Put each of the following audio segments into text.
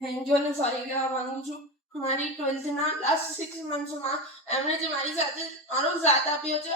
એન્જોને sorry કહેવા માંગુ છું. મારી 12થના લાસ્ટ 6 મંથ્સમાં એમણે જે મારી સાથે મારો સાથ આપ્યો છે,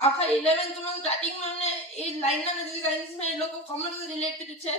આખા 11થમાં સ્ટાર્ટિંગમાં એમને એ લાઈનના નથી સાયન્સમાં એ લોકો કોમર્સ રિલેટેડ છે,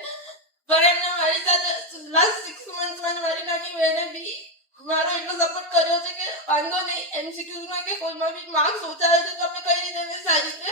પણ એમને મારી સાથે લાસ્ટ 6 મંથ્સમાં મારી નાની બહેને બી મારો એટલો સપોર્ટ કર્યો છે કે વાંધો નહીં, એમસીક્યુઝમાં કે કોઈમાં બી માર્ક્સ ઓછા આવે છે તો આપણે કઈ રીતે એને સારી રીતે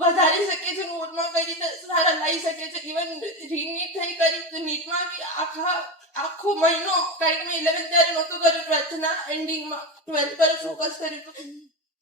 વધારી શકીએ છીએ, નોટમાં કઈ રીતે સારા લાવી શકીએ છીએ. ઇવન રીનીટ થઈ કરી તો નીટમાં બી આખો મહિનો કંઈક મેં 11th ત્યારે નહોતું કર્યું, 12થના એન્ડિંગમાં 12th પર ફોકસ કર્યું.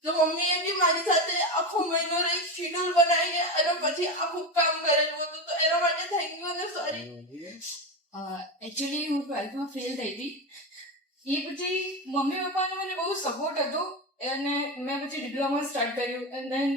તો મમ્મીએ બી મારી સાથે આખો મહિનો રહી શેડ્યુલ બનાવીને અને પછી આખું કામ કરેલું હતું. તો એના માટે થેન્ક યુ અને સોરી. એકચ્યુઅલી હું 12થમાં ફેલ થઈ હતી. એ પછી મમ્મી પપ્પાનો મને બહુ સપોર્ટ હતો અને મેં પછી ડિપ્લોમા સ્ટાર્ટ કર્યું અને દેન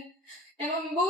એમાં બહુ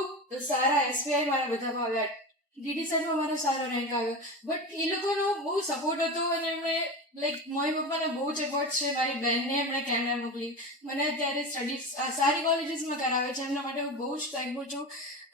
સારા એસબીઆઈ મારા બધામાં આવ્યા, ડીડીસરમાં મારો સારો રેન્ક આવ્યો. બટ એ લોકોનો બહુ સપોર્ટ હતો અને એમણે લાઈક મમ્મી પપ્પાનો બહુ જ સપોર્ટ છે. મારી બહેનને એમણે કેનેડા મોકલી, મને અત્યારે સ્ટડીઝ સારી કોલેજીસમાં કરાવે છે, એમના માટે હું બહુ જ થેન્કફુલ છું.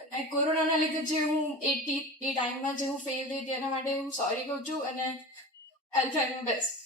અને કોરોનાના લીધે જે હું એ ટાઈમમાં જે હું ફેલ થઈ હતી એના માટે હું સોરી કહું છું અને આઈ ટ્રાય માય બેસ્ટ.